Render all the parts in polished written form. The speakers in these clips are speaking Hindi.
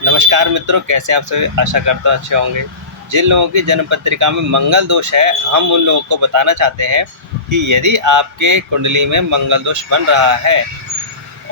नमस्कार मित्रों, कैसे आप सभी? आशा करता हूँ अच्छे होंगे। जिन लोगों की जन्म पत्रिका में मंगल दोष है, हम उन लोगों को बताना चाहते हैं कि यदि आपके कुंडली में मंगल दोष बन रहा है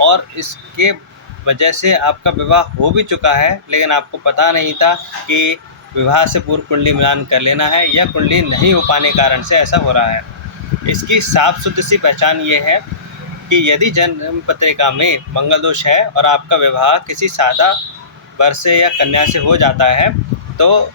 और इसके वजह से आपका विवाह हो भी चुका है, लेकिन आपको पता नहीं था कि विवाह से पूर्व कुंडली मिलान कर लेना है, या कुंडली नहीं हो पाने के कारण से ऐसा हो रहा है। इसकी साफ सुथरी सी पहचान ये है कि यदि जन्म पत्रिका में मंगल दोष है और आपका विवाह किसी सादा वर से या कन्या से हो जाता है, तो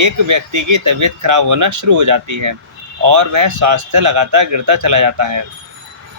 एक व्यक्ति की तबीयत खराब होना शुरू हो जाती है और वह स्वास्थ्य लगातार गिरता चला जाता है।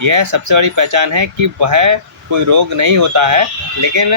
यह सबसे बड़ी पहचान है कि वह कोई रोग नहीं होता है, लेकिन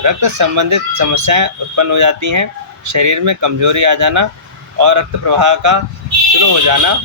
रक्त संबंधित समस्याएं उत्पन्न हो जाती हैं। शरीर में कमजोरी आ जाना और रक्त प्रवाह का स्लो हो जाना,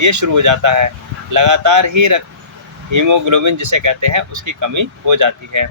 ये शुरू हो जाता है। लगातार ही रक्त हीमोग्लोबिन जिसे कहते हैं, उसकी कमी हो जाती है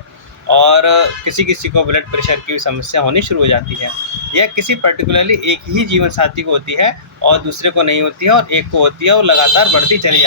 और किसी को ब्लड प्रेशर की समस्या होनी शुरू हो जाती है। यह किसी पर्टिकुलरली एक ही जीवन साथी को होती है और दूसरे को नहीं होती है, और एक को होती है और लगातार बढ़ती चली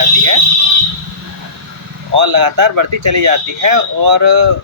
जाती है और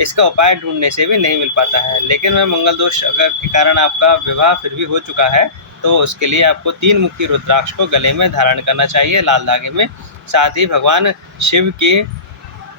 इसका उपाय ढूंढने से भी नहीं मिल पाता है। लेकिन वह मंगल दोष अगर के कारण आपका विवाह फिर भी हो चुका है, तो उसके लिए आपको 3 मुखी रुद्राक्ष को गले में धारण करना चाहिए, लाल धागे में। साथ ही भगवान शिव की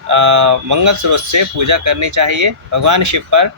मंगल स्रोत से पूजा करनी चाहिए। भगवान शिव पर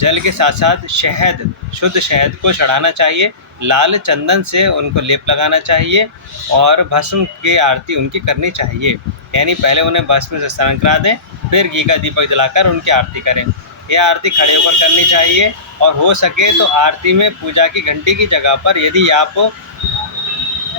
जल के साथ साथ शहद, शुद्ध शहद को चढ़ाना चाहिए। लाल चंदन से उनको लेप लगाना चाहिए और भस्म की आरती उनकी करनी चाहिए। यानी पहले उन्हें भस्म से स्नान करा दें, फिर घी का दीपक जलाकर उनकी आरती करें। यह आरती खड़े होकर करनी चाहिए, और हो सके तो आरती में पूजा की घंटी की जगह पर यदि आप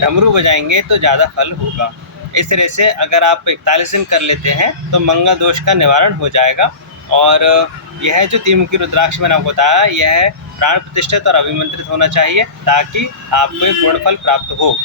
डमरू बजाएंगे तो ज़्यादा फल होगा। इस तरह से अगर आप 41 दिन कर लेते हैं तो मंगल दोष का निवारण हो जाएगा। और यह जो त्रिमुखी रुद्राक्ष मैंने आपको बताया, यह प्राण प्रतिष्ठित और अभिमंत्रित होना चाहिए, ताकि आपको एक पूर्ण फल प्राप्त हो।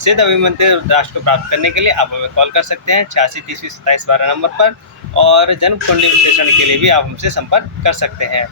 सिद्ध अभिमंत्रित रुद्राक्ष को प्राप्त करने के लिए आप हमें कॉल कर सकते हैं 86 30 27 12 नंबर पर, और जन्म कुंडली विश्लेषण के लिए भी आप हमसे संपर्क कर सकते हैं।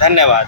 धन्यवाद।